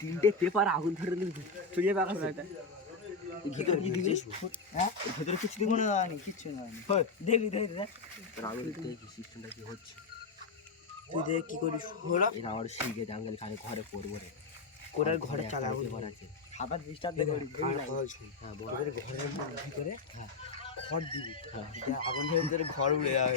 তিনটে পেপার আগুন ধরে চলে যাবে আকাশে একটা ভিতরে কি দিবি? হ্যাঁ ভিতরে কিছু দিব না, কিচ্ছু না দেখবি দেখবি আগুন দেখি সিস্টেমটা কি হচ্ছে। তুই দেখ কি করিস হলো এটা আমার শিখে জাঙ্গল খানে ঘরে পড়বো রে করে ঘরে চালাবো ঘর আছে খাবার ডিস্টার্ব দে করি হ্যাঁ বড় করে ঘরের মধ্যে করে হ্যাঁ খড় দিবি আগুন ধরে তোর ঘর উড়ে যাবে।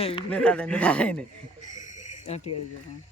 এই নেতা দে ঠিক আছে হ্যাঁ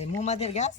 এই মোমাদের গ্যাস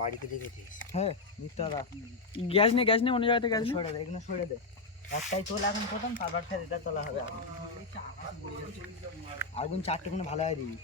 বাড়িতে দেখেছিস? হ্যাঁ মিথ্যারা গ্যাস নেই অন্য জায়গাতে গ্যাস নেই। সরে দে এগুলো সরে দে একটাই তোলা এখন প্রথম তারপর ফের এটা তোলা হবে আগুন চারটে কোনো ভালো হয় দিবি।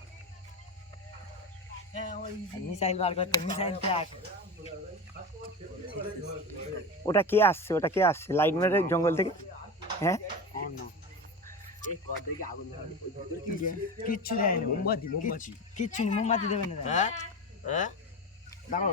হ্যাঁ ওই মিসাইল বার করতে মিসাইল ফ্ল্যাশ ওটা কে আসছে লাইট মেরে জঙ্গল থেকে? হ্যাঁ কিচ্ছু দেয় না মোমবাতি কিচ্ছু নেই মোমবাতি দেবে না। হ্যাঁ হ্যাঁ দাঁড়াও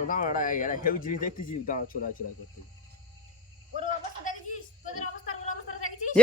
এটা হেউ জিনিস দেখতেছি দাঁড়াও চোরা করতে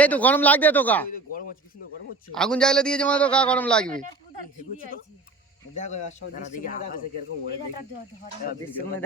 এই তো গরম লাগবে তো কা গরম হচ্ছে কিছু না গরম হচ্ছে আগুন জ্বালা দিয়েছে মানে তো কা গরম লাগবে। দেখো সব দিকে আকাশে কিরকম ওড়ে দেখো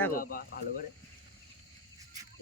দেখো ভালো করে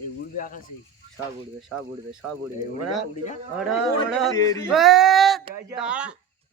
এই উড়বে আকাশে সব উড়বে ওরা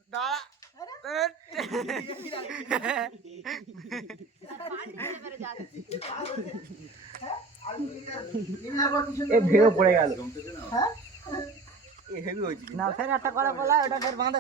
দাঁড়া ভেঙে পড়ে গেল না ফের একটা করে বলা ওটা ফের বাঁধা